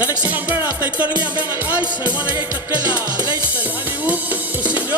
Tarik sa Canberra, tayo ito lang yung ice. Ay, wanna get the kila. Lace, Hollywood, Usilyo.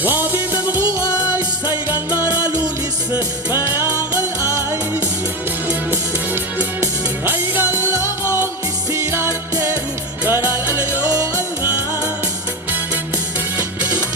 Wabi memruay, saigan maralulis, mayangal ice. Ay galong isinateru, karal alayo alma.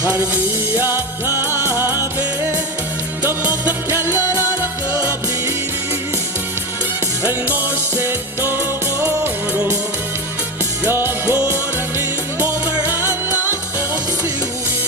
Harmiya kabe, domok takyalara na kabili. El morse toro, yabora min momarala kong siwi.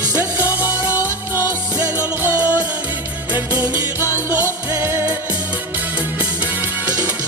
Se tomorrow at no se lolorani, en dunyikan mote.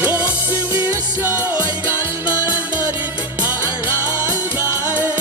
Oh, siwi na siya ay galmanan marin aaral bay.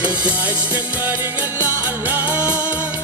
The price ng maring alaaral,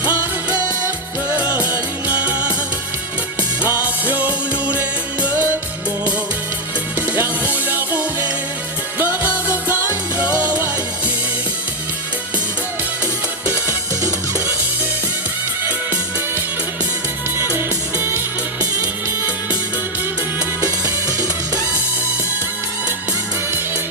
ano bepel nga. Apyo lureng wet mo, yang hula kume, mga babayo ay king.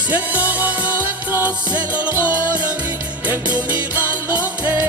Se tomorrow at no se lolorani, en dunyikan mote.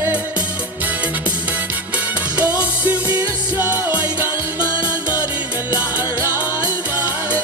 Oh, siwi na siya ay galmanan marin alaaral bay.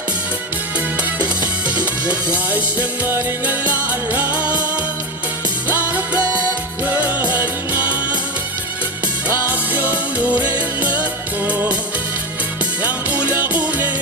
The price ng maring alaaral, ano bepel nga. Apyo lureng wet mo, yang hula kume,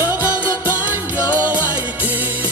mga babayo ay king.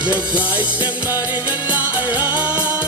The price ng maring alaaral,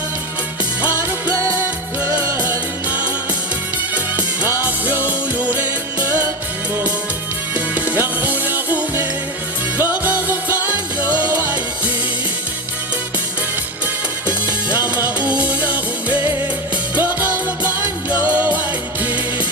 ano bepel nga. Apyo lureng wet mo, yang hula kume, mga babayo ay king. Yang maula kume, mga babayo ay king.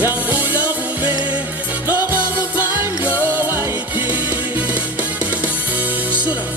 Yang hula kume, mga babayo ay king. Surah.